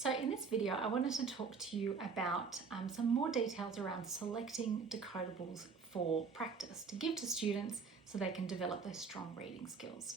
So in this video, I wanted to talk to you about some more details around selecting decodables for practice to give to students so they can develop those strong reading skills.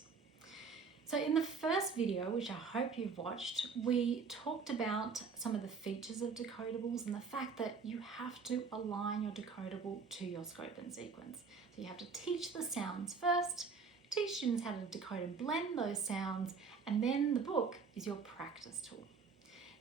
So in the first video, which I hope you've watched, we talked about some of the features of decodables and the fact that you have to align your decodable to your scope and sequence. So you have to teach the sounds first, teach students how to decode and blend those sounds, and then the book is your practice tool.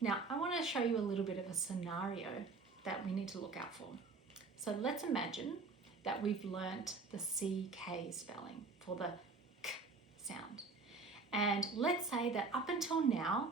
Now, I want to show you a little bit of a scenario that we need to look out for. So let's imagine that we've learnt the CK spelling for the K sound. And let's say that up until now,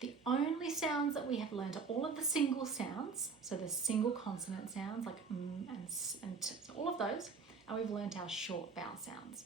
the only sounds that we have learned are all of the single sounds, so the single consonant sounds like and t, so all of those, and we've learned our short vowel sounds.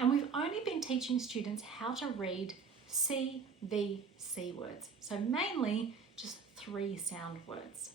And we've only been teaching students how to read CVC words, so mainly just 3 sound words.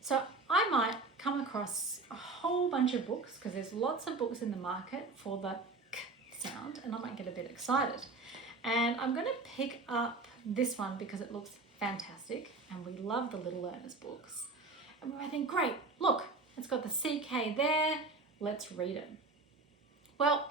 So I might come across a whole bunch of books, because there's lots of books in the market for the K sound, and I might get a bit excited. And I'm going to pick up this one because it looks fantastic and we love the Little Learners books. And we might think, great, look, it's got the CK there, let's read it. Well,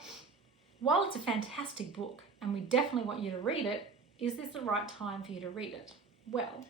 while it's a fantastic book and we definitely want you to read it, is this the right time for you to read it? Well,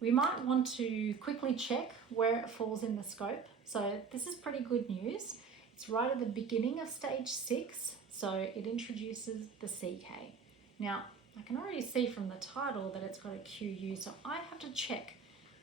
we might want to quickly check where it falls in the scope. So this is pretty good news. It's right at the beginning of stage 6, so it introduces the CK. Now, I can already see from the title that it's got a QU, so I have to check,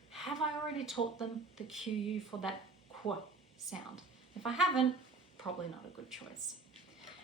have I already taught them the QU for that Qu sound? If I haven't, probably not a good choice.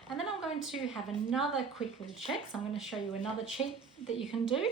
And then I'm going to have another quickly check, so I'm going to show you another cheat that you can do.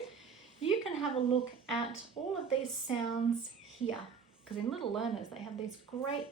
You can have a look at all of these sounds here, because in Little Learners they have these great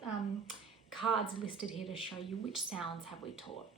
cards listed here to show you which sounds have we taught.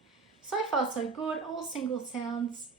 So far so good, all single sounds.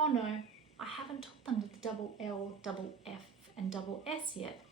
Oh no, I haven't taught them the double L, double F and double S yet,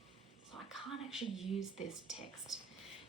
so I can't actually use this text.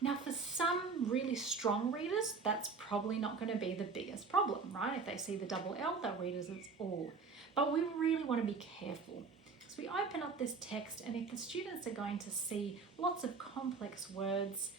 Now for some really strong readers, that's probably not going to be the biggest problem, right? If they see the double L, they'll read as it's all. But we really want to be careful. So we open up this text, and if the students are going to see lots of complex words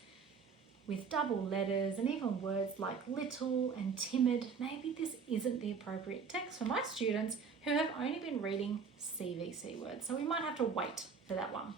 with double letters and even words like little and timid, maybe this isn't the appropriate text for my students who have only been reading CVC words. So we might have to wait for that one.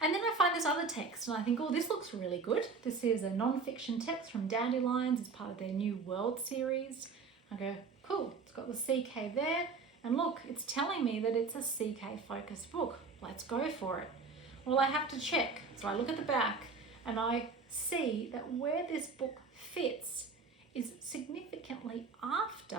And then I find this other text and I think, oh, this looks really good. This is a non-fiction text from Dandelions. It's part of their New World series. I go, cool, it's got the CK there. And look, it's telling me that it's a CK focused book. Let's go for it. Well, I have to check. So I look at the back and I see that where this book fits is significantly after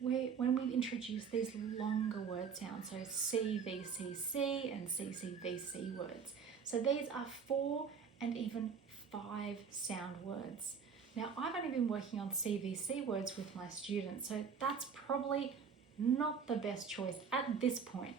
when we've introduced these longer word sounds, so CVCC and CCVC words. So these are 4 and even 5 sound words. Now, I've only been working on CVC words with my students, so that's probably not the best choice at this point.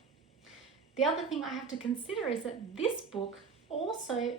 The other thing I have to consider is that this book also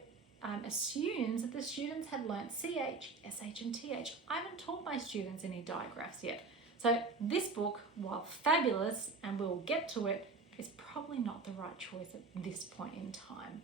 assumes that the students have learnt CH, SH and TH. I haven't taught my students any digraphs yet. So this book, while fabulous, and we'll get to it, is probably not the right choice at this point in time.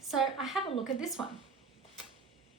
So I have a look at this one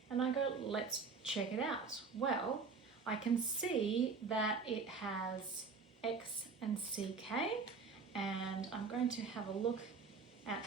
and I go, let's check it out. Well, I can see that it has X and CK, and I'm going to have a look at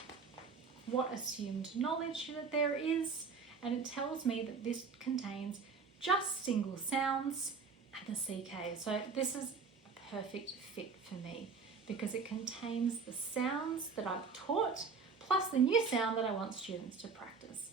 what assumed knowledge that there is, and it tells me that this contains just single sounds and the CK. So this is a perfect fit for me because it contains the sounds that I've taught plus the new sound that I want students to practice.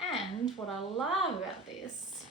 And what I love about this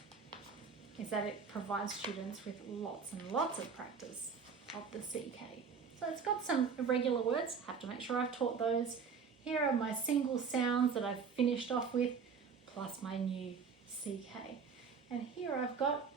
is that it provides students with lots and lots of practice of the CK. So it's got some irregular words, have to make sure I've taught those. Here are my single sounds that I've finished off with, plus my new CK. And here I've got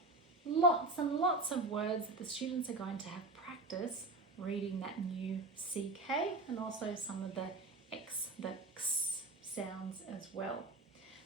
lots and lots of words that the students are going to have practice reading that new CK, and also some of the X, the X sounds as well.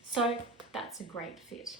So that's a great fit.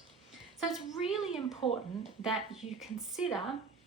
So it's really important that you consider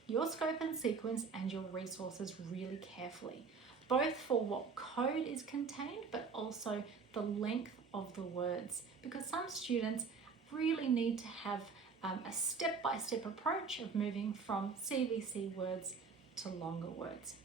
your scope and sequence and your resources really carefully, both for what code is contained, but also the length of the words, because some students really need to have a step-by-step approach of moving from CVC words to longer words.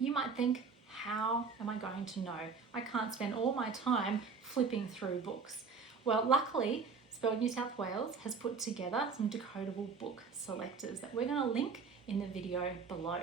You might think, how am I going to know? I can't spend all my time flipping through books. Well, luckily, Spell New South Wales has put together some decodable book selectors that we're going to link in the video below.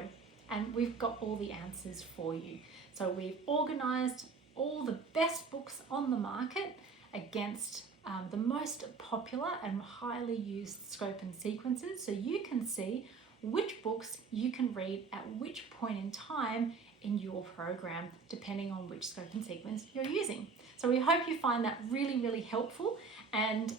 And we've got all the answers for you. So we've organised all the best books on the market against the most popular and highly used scope and sequences, so you can see which books you can read at which point in time in your program, depending on which scope and sequence you're using. So we hope you find that really, really helpful and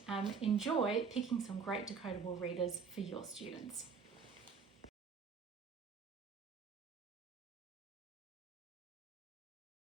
enjoy picking some great decodable readers for your students.